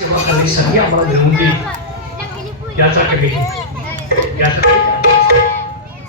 सेवाखाली संधी आम्हाला मिळवून देईल यासाठी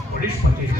पोलीस पाटील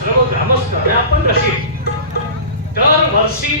सर्व ग्रामस्थ आपण रशीद दरवर्षी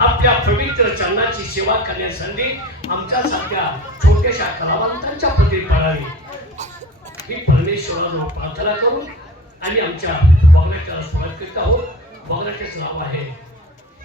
आपल्या पवित्र चरणाची सेवा करण्यासाठी आमच्यासारख्या छोट्याशा कलावंतांच्या पदरी पडावी ही परमेश्वराजवळ प्रार्थना करून आणि आमच्या बघण्याच्या सुरुवात करत आहोत. बघण्याचेच नाव आहे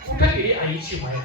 कुठे गेली आईची माया.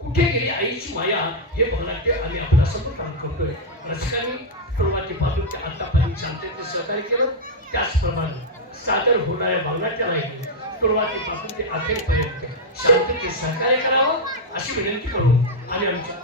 कुठे गेली आईची माया हे बघण्याचे आम्ही आपल्या समोर काम करतोय. रसिकांनी सुरुवातीपासून ते आतापर्यंत शांततेने सहकार्य केलं त्याचप्रमाणे सादर होणाऱ्या बघण्याच्या नाही सुरुवातीपासून ते अखेरपर्यंत शांततेने सहकार्य करावं अशी विनंती करून आम्ही आमच्या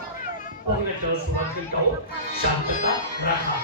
बघण्याच्या सुरुवात करत आहोत. शांतता राखा.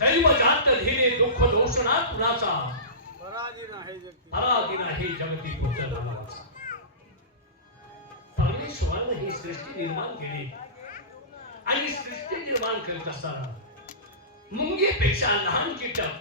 दैवजात धीरे दुःख दोषणा कुणाचा पराधीन आहे जगती पुत्र नावाचा. परमेश्वराने ही सृष्टी निर्माण केली आणि सृष्टी निर्माण करत असताना मुंगीपेक्षा लहान कीटक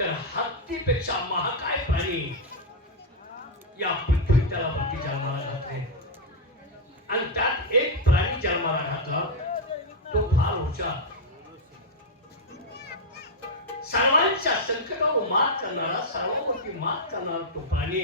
तर हत्तीपेक्षा महाकाय प्राणी या पृथ्वी त्याला वरती जन्माला घातले आणि त्यात एक प्राणी जन्माला घातला तो फार हुशार सर्वांच्या संकटावर मात करणारा सर्वांवरती मात करणारा तो प्राणी.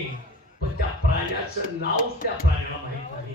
पण त्या प्राण्याचं नाव त्या प्राण्याला माहित नाही.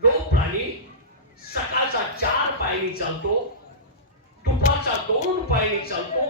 जो प्राणी सकाळचा 4 पायनी चालतो दुपारचा 2 पायनी चालतो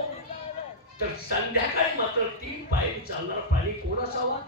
तर संध्याकाळी मात्र 3 पायनी चालणारा प्राणी कोण असावा.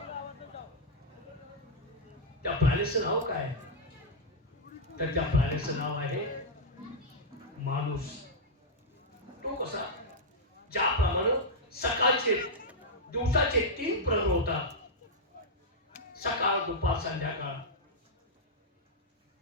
त्या प्राण्याचं नाव काय तर त्या प्राण्याचं नाव आहे माणूस. तो कसा ज्याप्रमाणे सकाळचे दिवसाचे 3 प्रहर होतात सकाळ दुपार संध्याकाळ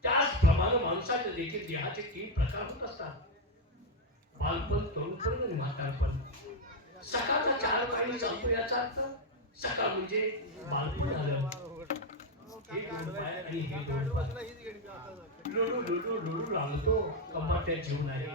त्याचप्रमाणे माणसाच्या देखील देहाचे 3 प्रकार होत असतात. बालपण तरुणपण आणि म्हातारपण. सकाळचा 4 पायी चालतो याचा अर्थ सकाळ म्हणजे बालपण झालं. हे 2 पाय आणि हे 2 पाय लुडू लुडू लुडू रांगतो कंबाट्या जीवन आहे.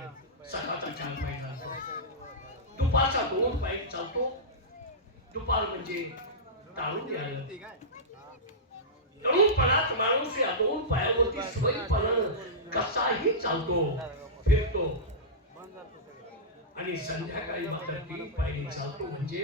सकाळचा 4 पायी चालतो दुपारचा 2 पायी चालतो. दुपार म्हणजे तारून आलं. तरुणपणात माणूस या 2 पायावरती स्वयंपणानं कसाही चालतो फिरतो आणि संध्याकाळी मात्र 3 पायरी चालतो म्हणजे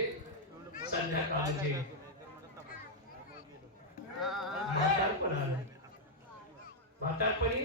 संध्याकाळ म्हणजे म्हातारपणी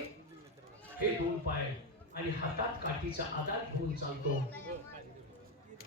हे 2 पाय आणि हातात काठीचा आधार घेऊन चालतो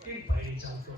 3 पायरी चालतो.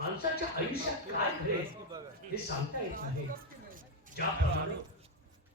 माणसाच्या आयुष्यात काय घडेल हे सांगता येत नाही. ज्याप्रमाणे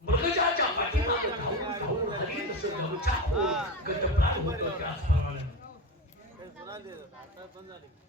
मृगजाच्या पाठीमागे धावून धावून हरी जसं गतप्राण होतो त्याचप्रमाणे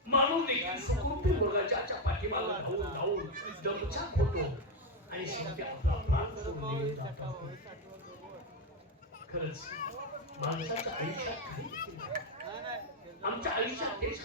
माणूस देखील सुखरूपी मृगजाच्या पाठीमागे धावून धावून दमछाक होतो आणि शेवटी आपला प्राण सोडून निघून जातो. खरंच माणसाच्या आयुष्यात काही आमच्या आयुष्यात तेच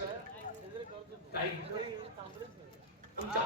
काही आमच्या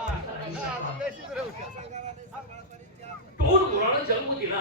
दोन मुलांना जन्म दिला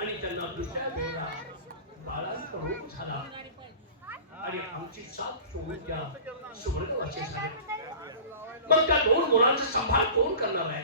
आणि त्यांना दुसऱ्या वेळेला बाळांचा रोग झाला आणि आमची साथ सोडून त्या सुवर्गवासी झाले. मग त्या 2 मुलांचा सांभाळ कोण करणार आहे?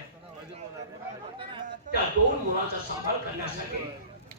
त्या 2 मुलांचा सांभाळ करण्यासाठी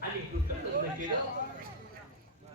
आणि दुसरं लग्न केलं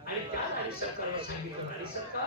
आणि त्या राणी सरकारला सांगितलं, राणी सरकार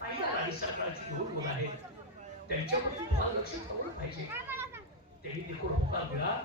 पहिल्या राणी सरकारची 2 मुलं आहेत, त्यांच्यावरती तुम्हाला लक्ष ठेवलं पाहिजे. त्यांनी देखील होकार दिला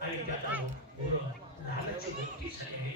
आणि त्याचा मुलं लहानाची मोठी झाली आहे.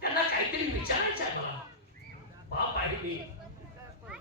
त्यांना काहीतरी विचारायचं आहे मला. बाप आहे मी,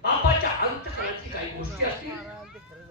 बापाच्या अंतःकरणातली काही गोष्टी असतील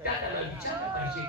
त्या त्यांना विचारल्या पाहिजे.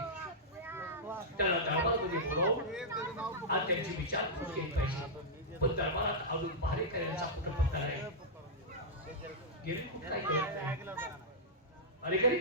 त्याला दरबारमध्ये बोलावून आज त्यांची विचारपूस केली पाहिजे. पण दरबारात अजून पाहणी करण्याचा कुठं पत्ता नाही. गेली खूप काही करत नाही. अरे घरी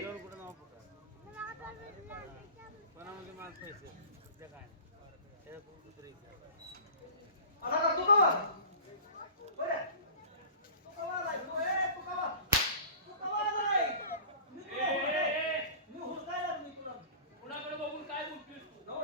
कुणाकडे बघून काय बोलतोस तू?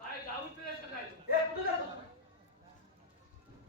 काय जाऊन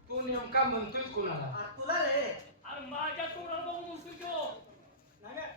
तू नेमका म्हणतोय कोणाला? तुला रे. अरे माझ्या तोंडाला बघून म्हणतोय तो.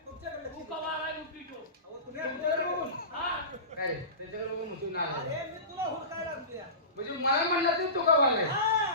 तू कवा आलाय म्हणतोय तो. तुमच्याकडे बघून? हा काय त्याच्याकडे बघून म्हणतोय ना? मी तुला हुडकायला लागलोय. म्हणजे मला म्हणला तू का वालाय?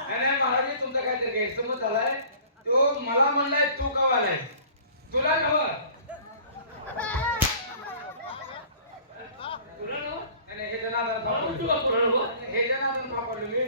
नाही महाराज, तुमचा काहीतरी गैरसमज झालाय. तो मला म्हणलाय तू का वालाय, तुला नव्ह. तुला नव्ह? नाही हे जनार्दन मला म्हणतो का तुला नव्ह? हे जनार्दन वापरलो मी.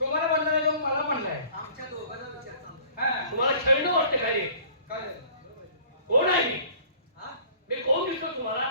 तुम्हाला म्हणलं नाही, तो मला म्हणलाय. आमच्या दोघांना विचार चालतो. हा तुम्हाला खेळणं वाटतं का रे? काय कोण आहे मी? हा? मी कोण दिसतो तुम्हाला?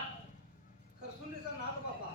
खरसुंडीचा नाथ बाबा.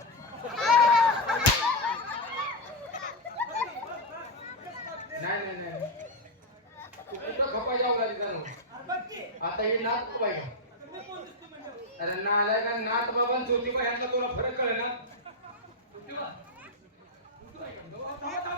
नाही नाही नाही, तू कुठं खपा जाऊ लागली जाणू. अरे बघ की. आता ही नाथ बाबा आहे का? तुम्ही कोण दिसतो म्हणजे? अरे नालाय का, नाथ बाबा आणि ज्योतिबा ह्यातला तुला फरक कळे ना? ज्योतिबा? ज्योतिबा आहे का?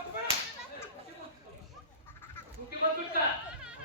ज्योतिबा तुटला?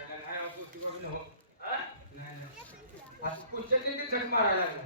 नाही हो, ज्योतिबा बी नव्ह. हा? नाही नाही, असं कुठच्या ते झक मारायला लागलं.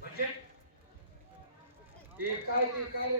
म्हणजे ते काय रे?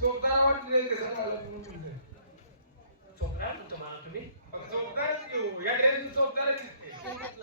चोपदार वाटले ते सगळ्याला म्हणून. चोपडा म्हणतो मला तुम्ही? चोपदारच घेऊ, या ठिकाणी चोपदारच दिसते.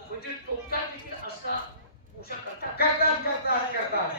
म्हणजे चोपडा देखील असा पोशाख करतात? करतात.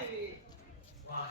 वा,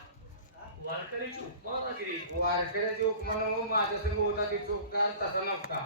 वारकऱ्याची उपमा वगैरे. वारकऱ्याची उपमा नव्ह, माझ्या संग होता ते चोपदार तसा नव्हता.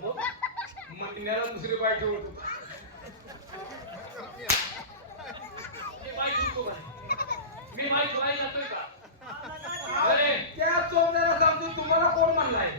हो? महिन्याला दुसरी बाय ठेवतो. मी बाई ठेवतो का? मी बाई ठेवायला जातोय का? त्या चोपदारा सांगतो, तुम्हाला कोण म्हणलाय?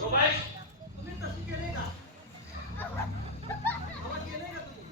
तो बाई तुम्ही तशी केले का? आवाज केले का तुम्ही?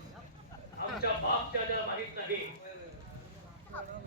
आमच्या बाप त्याला माहित नाही.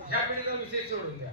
ह्या पिढीचा विषय सोडून द्या.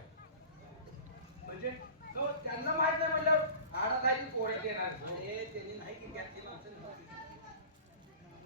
म्हणजे तो त्यांना माहित नाही म्हणलं आडा काही पोरत येणार. अरे त्यांनी नाही की गॅस केला आमचं नाही.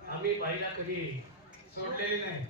आम्ही बाईला कधी सोडलेली नाही.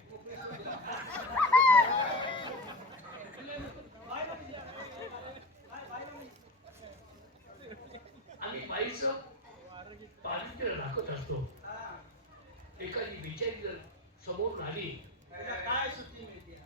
आम्ही बाईचं पावित्र्य राखत असतो. एखादी बिचारी जर समोरून आली काय सुट्टी मिळते?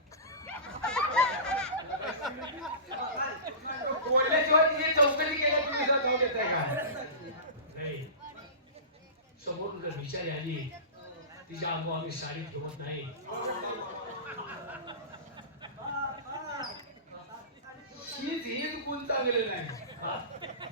बोलल्याशिवाय तिची चौकशी केल्या तुम्ही जाऊ देताय का? नाही, समोरून जर बिचारी आली तिच्या अंगावर आम्ही साडी ठेवत नाही. हीच गुण चांगले नाही हा?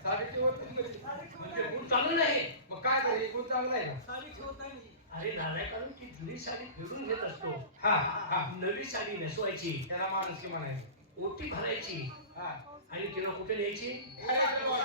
साडीची वरतून कशी म्हणजे गुण चांगलं नाही. मग काय करे गुण चांगला आहे का साडी ठेवता नाही. अरे दादा कारण ती जुनी साडी फिरून घेत असतो, हा हा नवी साडी नेसवायची, त्याला माणुसकी म्हणायचं ओटी भरायची हा आणि तिला कुठे न्यायची? अरे वा.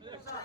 दिवसा.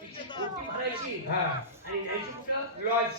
तिची ओटी भरायची हा आणि न्यायची कुठं? लॉज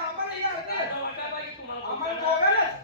आम्हाला हे अर्थ आहे. आता वाटायला पाहिजे तुम्हाला आम्हाला बोलताना. दोघांनाच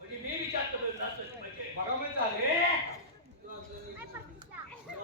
म्हणजे मी विचारतो बरं, जास्त अशी म्हणजे. बघा म्हणजे झाले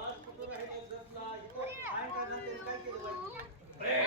आज कुठं राहिलं जपला. इथं काय करणार त्यांनी काय केलं पाहिजे? प्रेम,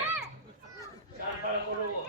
शानपणा करू नको.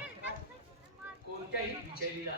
कोणत्याही बिचारीला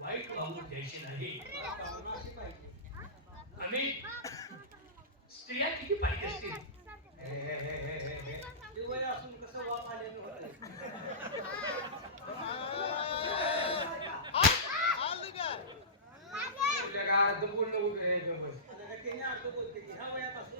वाईट वागणूक द्यायची नाही. भावना अशी पाहिजे. आम्ही स्त्रिया किती पाहिजे असतील? हे. दिवाळी असून कसं वाप आल्यानं होतं. तुझ्या गावात पूर्ण उभे आहे इथं बस. आता काय त्यांनी अर्थ बोलते की ह्या वयात असं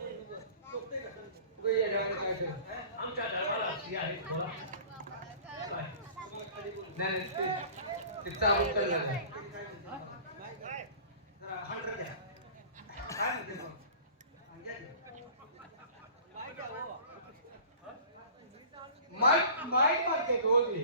शोभतंय का? तू ये जेवायला काय कर. आमच्या धर्माला स्त्रिया आहेत बघा. काय? तुम्हाला खाली बोलू. नाही नाही, ते चालू चाललं नाही. त्यांनी काय म्हणते? जरा हलकं द्या. काय म्हणते मग? आणि घ्या ते. काय घ्या हो? माईक मारते तो ते.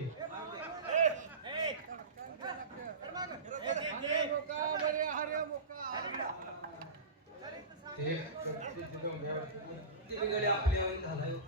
ते तिथं घ्या. ती बिघडे आपल्या वय झालाय हो.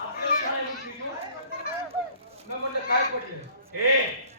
आपलं काय विचारू? मग म्हणलं काय पडलं हे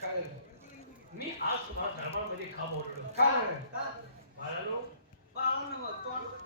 काय झालं? मी आज तुम्हाला धर्मामध्ये का बोललो? काय झालं? का? बाळानो, बाळानं मग तोंड असं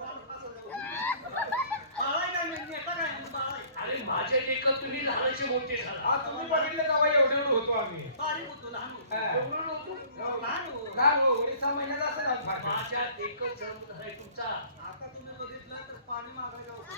बाळाय काय म्हणजे नेता काय म्हणून बाळाय. अरे माझे लेकर तुम्ही लहानाचे मोठे झाला. आज तुम्ही बघितलं तेव्हा एवढे होतो आम्ही बारीक होतो लहान होतो. हा. एवढं नव्हतं. लहान हो. लहान हो, अडीच 6 महिन्याचा असेल आज फार. माझ्या एकच जन्म झालाय तुमचा. आता तुम्ही बघितलं तर पाणी मागायला होतं.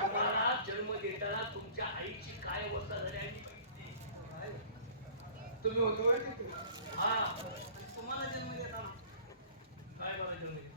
तुम्हाला जन्म देताना तुमच्या आईची काय अवस्था झाली आहे ती बघितली. तुम्ही होतो होय तिथे? हा, तुम्हाला जन्म देताना काय मला जन्म दिला?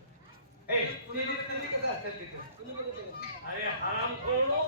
ए, तिने कसं असतं तिथे? तुम्ही बघितलं का? अरे हराम करू,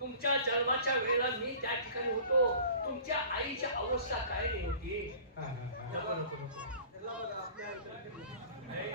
तुमच्या जन्माच्या वेळेला मी त्या ठिकाणी होतो. तुमच्या आईची अवस्था काय नाही होती. हा, हा, हा. नको, नको, नको. त्याला बघा आपल्या आईकडे. नाही,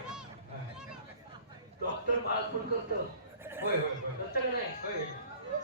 हा. डॉक्टर बाळपण करतं. होय होय होय करतं का नाही? होय.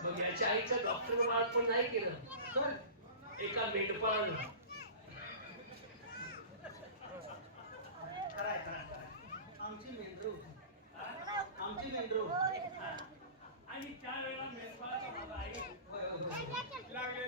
मग याच्या आईचं डॉक्टर बाळपण नाही केलं. चल. एका मेंढपाळानं कराय कराय कराय. आमची मेंढरं होती. आमची मेंढरं होती. आणि त्यावेळेला मेंढपाळाचा माझा आई होय, होय, होय.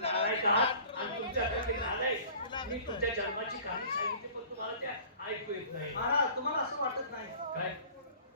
नालायक आहात आणि तुमच्याकडे नालायक. मी तुमच्या जन्माची कहाणी सांगितली पण तुम्हाला त्या ऐकू येत नाही. महाराज तुम्हाला असं वाटत नाही काय?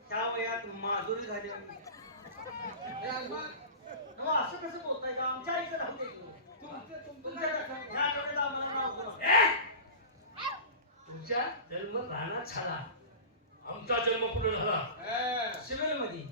त्या वयात माधुरी झाली आम्ही. हो, असं कसं बोलताय का आमच्या आईचं राहू दे की. तुमच्या ह्या आठवड्यात आम्हाला नाव करा. ए! तुमचा जन्म रानात झाला, आमचा जन्म कुठे झाला? सिव्हिल मध्ये.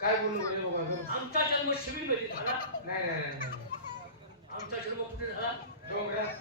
काय बोलू रे बाबा? आमचा जन्म शिबिर मध्ये झाला. नाही नाही नाही नाही. आमचा जन्म कुठे झाला? डोंगरात.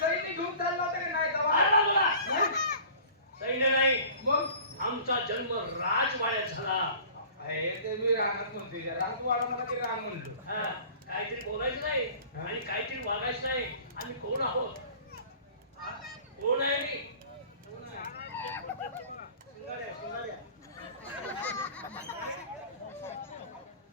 सैन्य घेऊन चालला होता की नाही तेव्हा? आला बोला. सैन्य नाही, मग आमचा जन्म राजवाड्यात झाला. आहे ते मी रानात म्हणतोय रानात वाढा मला ते रान म्हणलो. हा, काहीतरी बोलायचं नाही आणि काहीतरी वागायचं नाही. आम्ही कोण आहोत? कोण आहे मी? शिंगाड्या शिंगाड्या.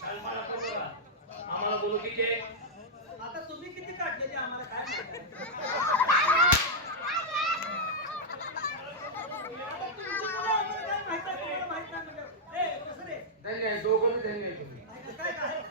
शानपणा करू नका. आम्हाला बोलू किती आहे? आता तुम्ही किती काढले ते आम्हाला काय माहिती. आता तुमची मुलं आम्हाला काय माहित आहे, तुम्हाला माहित नाही म्हणल्यावर. ए, कसं रे? धन्य आहे दोघं बी धन्य आहे तुम्ही. काय काय?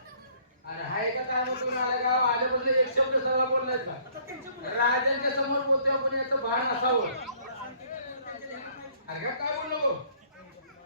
अरे हाय का काय म्हणतो मला गाव आल्यापासून एक शब्द सगळा बोललाय का? आता त्यांची मुलं राजांच्या समोर बोलतोय पण याचं भान असावं. त्यांच्या ध्यानात नाही. अरे काय बोललो गो?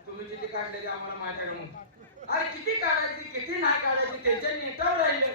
तुम्ही किती काढले ते आम्हाला माझ्याकडे म्हणून. अरे किती काढायची किती नाही काढायची त्यांच्या नेत्यावर राहिले.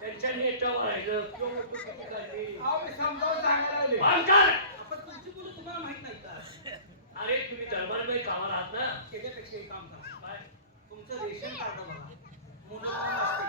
त्यांच्या त्यांच्या नेटावर राहिलं किंवा मोठं किती काढली. अहो मी समजावून सांगायला लागले. भानकर! आपण तुमची मुलं तुम्हाला माहित नाही का अरे तुम्ही दरबारमध्ये कामाला आहात ना त्याच्यापेक्षा एक काम करा काय तुमचं रेशन कार्ड बघा मुलं नसते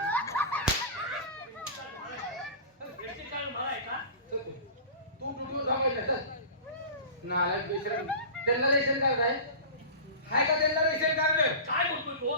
रेशन कार्ड मला आहे का तू कुठून सांगायचं नालायक बेशरम. त्यांना रेशन कार्ड आहे हाय का त्यांना रेशन कार्ड? काय बोलतोय तो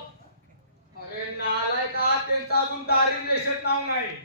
अरे नालायका त्यांचं अजून दारिद्र्य रेषेत नाव नाही.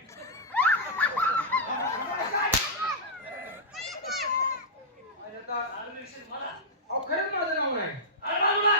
अरे आता रेशन मला अहो खरंच माझं नाव नाही. अरे बाबा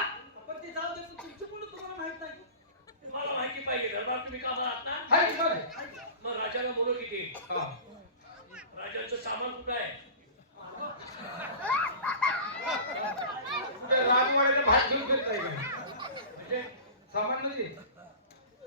पण ते जाऊ दे पण तुमची मुलं तुम्हाला माहित नाही का? मला माहिती पाहिजे दरबार तुम्ही कामाला आहात ना हाय की बघ. मग राजाला मुलं किती हा. राजांचं सामान कुठं आहे कुठे राजवाड्याला भात घेऊन फिरताय का? म्हणजे सामान म्हणजे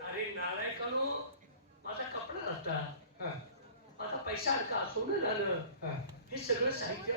अरे नालायकानो माझा कपडा असता हा, माझा पैसा अडका सोनं झालं हा. हे सगळं साहित्य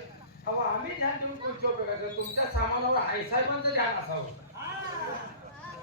अहो आम्ही ध्यान देऊन कोणत्या उपयोगाचं? तुमच्या सामानावर आईसाहेबांचं ध्यान असावं.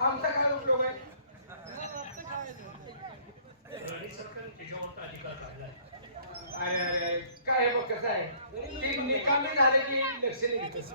आमचा काय उपयोग आहे? राणी सरकारने त्याच्यावर अधिकार काढलाय अरे अरे काय हे बघ कसं आहे ते निकामी झाले की लक्ष नाही देत.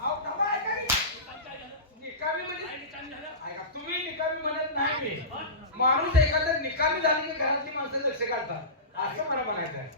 अहो थांबा, ऐका की. काय झालं निकामी म्हणजे काय निकामी झालं ऐका तुम्ही निकामी म्हणत नाही मी. पण माणूस एखादा निकामी झाली की घरातली माणसं लक्ष काढतात असं मला म्हणायचं आहे.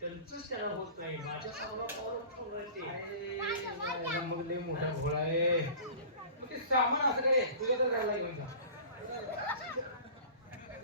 त्यांचंच त्याला होत नाही माझ्या सामानावर पावलं ठेवून ते अरे, मग लय मोठा घोळा आहे. मग ते सामान असं काय तुझं तर राहायला घेऊन जा.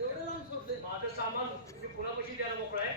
एवढं लांब सोडले माझं सामान मी पुन्हा द्यायला मोकळा आहे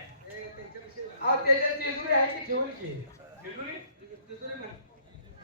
त्यांच्यापेक्षा अहो त्याच्यात जेजुरी आहे की ठेवली की? जेजुरी दुसरे म्हण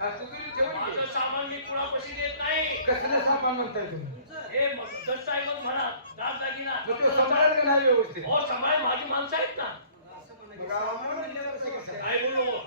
हा जेजुरी ठेवली माझं की? सामान मी पुन्हा देत नाही कसलं सामान म्हणताय तुम्ही? तुमचं हे दस्त आहे मग म्हणा दाग दागिना मग ते सांभाळायला का नाही व्यवस्थित? हो सांभाळ माझी माणसं आहेत ना असं मग म्हणायचं आम्हाला म्हणलेलं कसं कसं? काय बोललो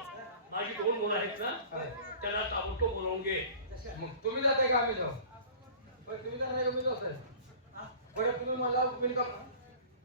माझी 2 मुलं आहेत ना हा. त्याला ताबडतोब बोलवून घे तशा मग तुम्ही जाताय का आम्ही जाऊ? बरं तुम्ही जाणार का मी जाऊ साहेब? हा? बरं तुम्ही मला तुम्ही का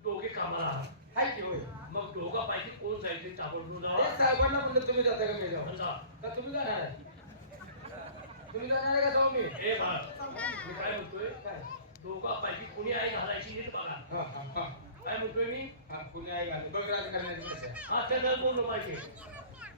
दोघे कामाला आहात. हाय की होय? मग दोघांपैकी कोण जाईल ते ताबडतोब हे जावा साहेबांना म्हणलं तुम्ही जाताय का मी जाऊ? जा. का तुम्ही जाणार आहे? तुम्ही जाणार आहे का जाऊ मी? हे बाळ मी काय म्हणतोय काय? दोघांपैकी कुणी आहे घालायची नीट बघा हा हा हा काय म्हणतोय मी हा कुणी आहे का? बघ राजकारणाची कसं आहे. हा त्याला बोललो पाहिजे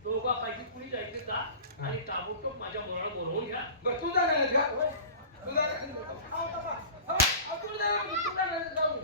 दोघांपैकी कुणी जायचं का आणि ताबडतोब माझ्या मुलाला बोलवून घ्या बरं तू जाणार आहेस का? होय. तू जाणार आहेस का? अहो, थांबा. तू जाणार आहेस, तू जाणार आहेस, जाऊ मी.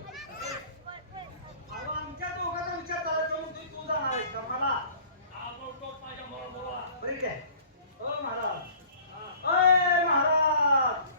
अहो, आमच्या दोघांचा विचार झाला तर म्हणतोय तू जाणार आहेस का मला ताबडतोब माझ्या मुलाला बोलवा बरी काय हो महाराज अय महाराज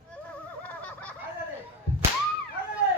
काय झाले? काय झाले?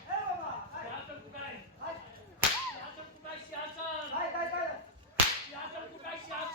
ए बाबा, काय? सिंहासन कुठं आहे काय? सिंहासन कुठं आहे सिंहासन काय काय काय सिंहासन कुठं आहे सिंहासन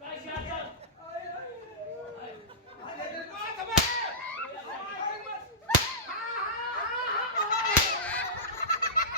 काय सिंहासन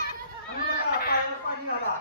पायावर पाणी घाला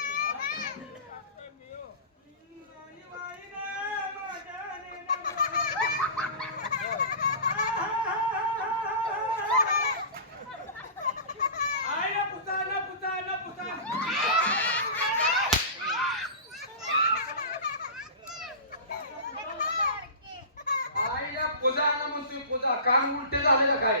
आईला पूजा आणा म्हणतोय पूजा. कान उलटे झाले का काय?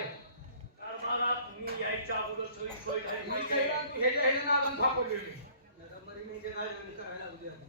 तर मला तुम्ही यायच्या अगोदर सगळी सोय झाली मी पाहिजे केलं, तू ह्याच्या ह्याच्या नादात थापडलेली. बरी मी जे काय करायला लागली आता.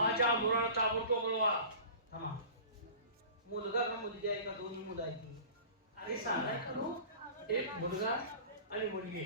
माझ्या मुलाला ताबडतोब बोलवा थांबा मुलगा का मुलगी आहे का दोन्ही मुलं आहेत अरे सांगाय का नो? एक मुलगा आणि मुलगी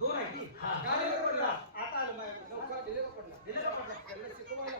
दोन आहे की हा. काय दिलं पडला आता आलं माझ्याकडे लवकर दिले का पडला? दिलं का पडला त्यांना शिकवायला.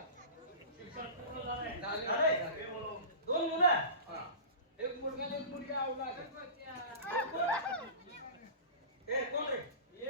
शिक्षण पूर्ण झालंय. झाले. झाले. हे बोलवून. दोन मुलं हा. एक मुलगा आणि एक मुलगी अवलाद. ए कोण रे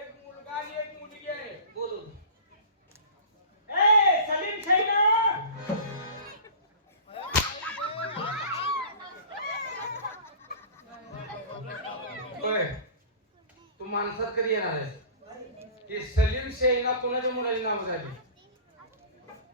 एक मुलगा आणि एक मुलगी आहे. बोलू ए सलीम शैना होय. तू माणसात कधी येणार आहेस? की सलीम शेना कुणाच्या मुलाची नाव झाली?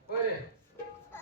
बरे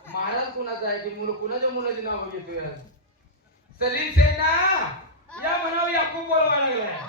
महाराज कुणाचा आहे की मुलं कुणाच्या मुलाची नावं घेतोय आज? सलीम शेना या म्हणावं याकूब बोलवायला लागलाय.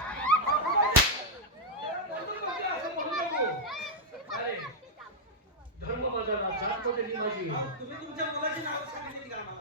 माझी तुम्ही तुमच्या मुलाची नाव सांगितली का आम्हाला?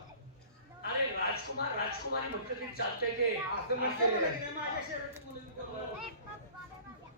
अरे राजकुमार राजकुमारी म्हटलं तरी चालतंय ते. असं असं म्हणते बोला की नाही, माझ्या शहराची मुलगी बोलवा.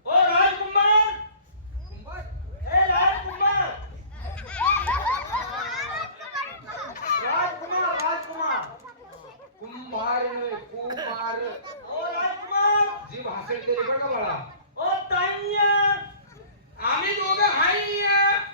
ओ राजकुमार ए राजकुमार राजकुमार राजकुमार कुंभार नव्हे, कुंभार. ओ राजकुमार जी भाषेल तरी बघा बाळा. ओ तान्या आम्ही दोघं हाय.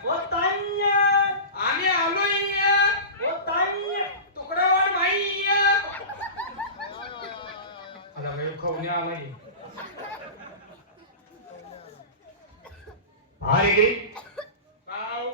ओ तान्या आम्ही आलोय. ओ तान्या तुकडावाड भाई. आता काही खवण्या आलाय. अरे गे काव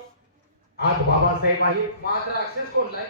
आज बाबासाहेब आहे मात्र राक्षस कोणलाय?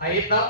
आहेत ना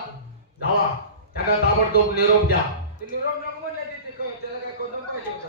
जावा त्यांना ताबडतोब निरोप द्या. ते निरोप नको म्हणले त्याला काय कोणता पाहिजे होता?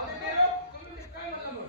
आणि निरोप तुम्ही काय म्हणला मग?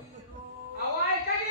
अहो ऐका की.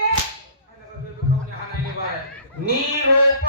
खवण्या हा नाही बाहेर. निरोप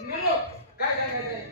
निरोप काय काय काय काय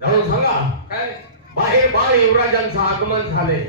जाऊन सांगा काय? बाहेर बाळ युवराजांचं आगमन झाले.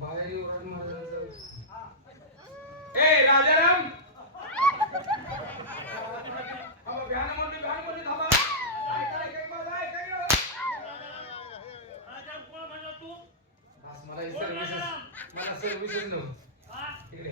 बाहेर युवराज महाराजांचं. ए राजाराम थांबा, भ्यान मध्ये थांबा. ऐका माझं ऐका की. बस, मला सर्व्हिसेस नव्हतं तिकडे.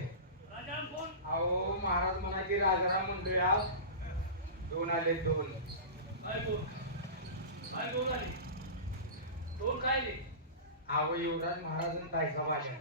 अहो महाराज म्हणा की राजाराम म्हणतोय दोन आले दोन. अहो युवराज महाराजांनी काय आल्या.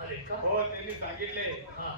अरे का हो त्यांनी सांगितले हा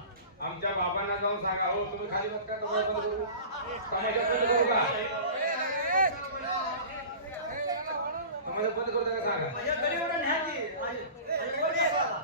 आमच्या बाबांना जाऊन सांगा. हो तुम्ही खाली बस का तमाशा बंद करू? तमाशा बंद करू का? तमाशा बंद करता का सांगा. माझ्या गडीवर न्या ती. माझ्या वर बसवा आता.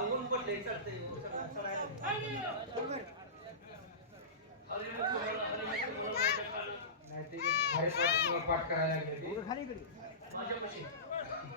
ऊन पडलंय, चढतंय, चढायला. नाही ते हरिपाठ पाठ करायला लागले. माझ्यापाशी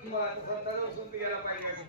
मला आता संताचा बसून गेला पाहिजे.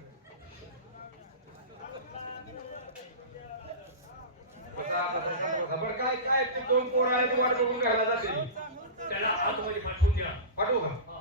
बरं काय काय ते दोन पोर आले ते वाट बघून घ्यायला जाते. त्याला आतमध्ये पाठवून द्या. पाठवू का? हा.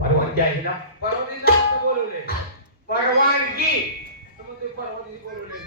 परवानगी आहे ना परवानगी आता बोलवले. परवानगी तुम्ही ते परवानगी बोलवले.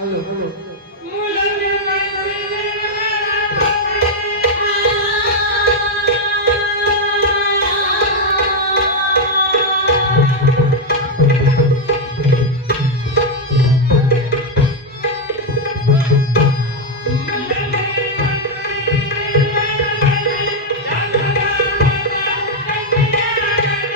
Hello hello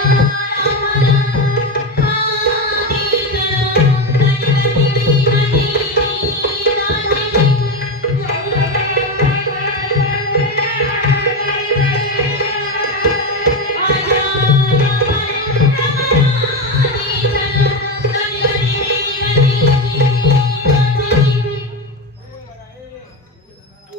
Thank you.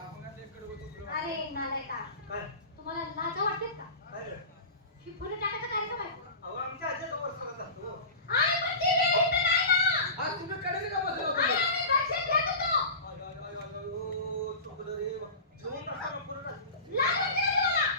अरे नालायका, काय तुम्हाला लाज वाटते का? काय रे? ही फुलं टाकायचं काय का बायको? अहो, आमच्या आजीचा वर्षाला जातो. आई, पण ती वेळ इथं नाही ना. आज तुम्ही कडेने का बसला आई, होता? आम्ही परीक्षेत घेत होतो. अगं, अगं, अगं, अगं, ओ, चुकलं रे. जेवून नसताना पुढं टाकलं. लाज वाटते का तुम्हाला?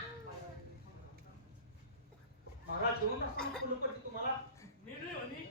मला जेवून नसताना पुढं पडली तुम्हाला. निर्णय म्हणे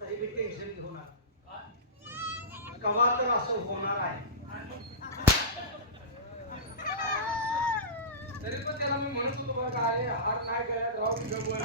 तरी बी टेन्शन घेऊ नका. कवा तर असं होणार आहे. तरी पण त्याला मी म्हणत होतो बघा, अरे हार नाही गळ्यात राहू की गप्प बस.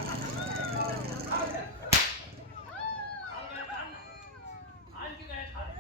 आणखी काय खात?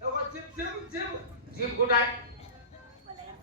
तेव्हा चिप चिप चिप जीप कुठं आहे?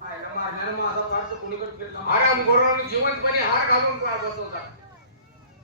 आयला मारण्यानं माझा पाठ तर कोणीकडे फिरला. आराम करून जिवंतपणे हार घालून बसवता.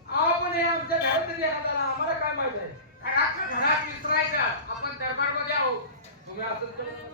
अहो, पण हे आमच्या घरात तरी येणार आला, आम्हाला काय माहित आहे? घरात घरात विसरायचं, आपण दरबारमध्ये आहोत. तुम्ही असंच करून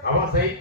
आबासाहेब,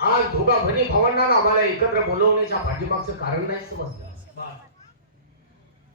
आज दोघा भनी भावांना आम्हाला एकत्र बोलवण्याच्या पाठीमागचं कारण नाही समजलं. बा,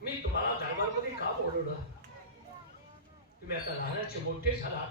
मी तुम्हाला दरबारमध्ये का बोलवलं? तुम्ही आता लहानाचे मोठे झालात.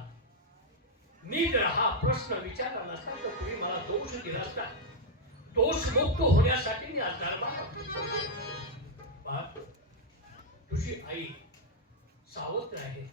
मी जर हा प्रश्न विचारला नसता तर तुम्ही मला दोष दिला असता. दोषमुक्त होण्यासाठी मी आज दरबारात बा, तुझी आई सावत्र आहे.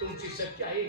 तुमची सख्य आई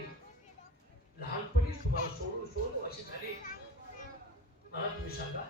लहानपणीच तुम्हाला सोडून सोडून अशी झाली. मला तुम्ही सांगा,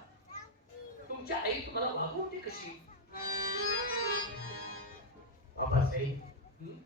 तुमच्या आई तुम्हाला वागवते कशी? आबासाहेब, हं?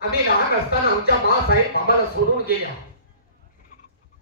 आम्ही लहान असताना आमच्या मासाहेब आम्हाला सोडून गेल्या.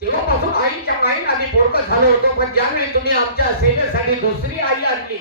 तेव्हापासून आईच्या माईने आम्ही पोरकं झालो होतो. पण ज्यावेळी तुम्ही आमच्या सेवेसाठी दुसरी आई आणली,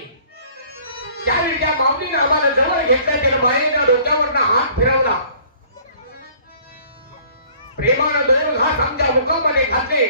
त्यावेळी त्या माऊलीने आम्हाला जवळ घेतलं. त्याला मायेनं डोक्यावरनं हात फिरवला, प्रेमानं 2 घास आमच्या मुखामध्ये घातले.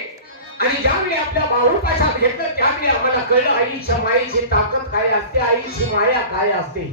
आणि ज्यावेळी आपल्या बाहुपाशात घेतलं त्यावेळी आम्हाला कळलं आईच्या मायेची ताकद काय असते, आईची माया काय असते.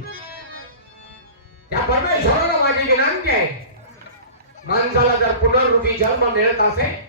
त्या परमेश्वराला माझी विनंती आहे, माणसाला जर पुनर्रुपी जन्म मिळत असेल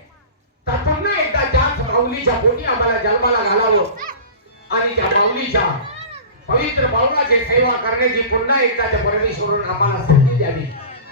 तर पुन्हा एकदा त्याच माऊलीच्या पोटी आम्हाला जन्माला घालावं आणि त्या माऊलीच्या पवित्र पावलाची सेवा करण्याची पुन्हा एकदा त्या परमेश्वराने आम्हाला संधी द्यावी.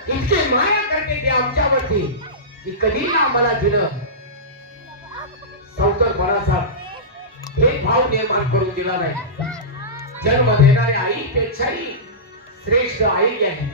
इतकी माया करते ती आमच्यावरती की कधीही आम्हाला तिनं सावकारपणाचा भेदभाव निर्माण करून दिला नाही. जन्म देणाऱ्या आईपेक्षाही श्रेष्ठ आई आहे.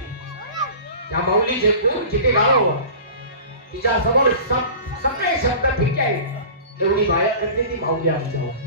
त्या माऊलीचे गुण किती गाळावं, तिच्या समोर सगळे शब्द फिके आहेत. एवढी माया करते ती माऊली आमच्यावर.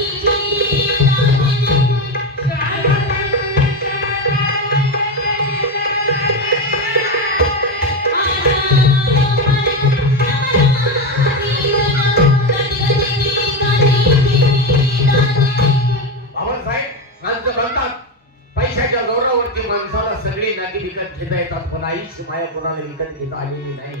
माणसाला सगळी नाती विकत घेता येतात, पण आईची माया कोणाला विकत घेता आलेली नाही.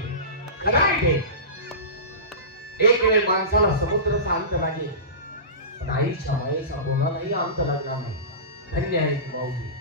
खरं आहे ते. एक वेळ माणसाला समुद्राचा अंत लागेल, पण आईच्या मायेचा कोणालाही अंत लागणार नाही. धन्य आहे ती माऊली.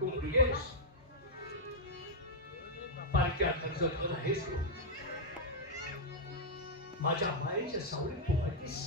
तू मुलगी आहेस, पालख्या खर्च घर आहेस तू. माझ्या मायेच्या सावलीत तू वाढलीस.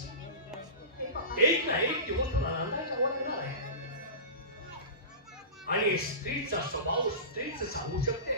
एक ना एक दिवस तुला आनंदाचा वर येणार आहे. आणि स्त्रीचा स्वभाव स्त्रीच सांगू शकते.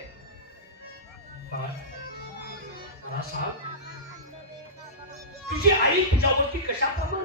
मला सांग, तुझी आई तुझ्यावरती कशा प्रमाणे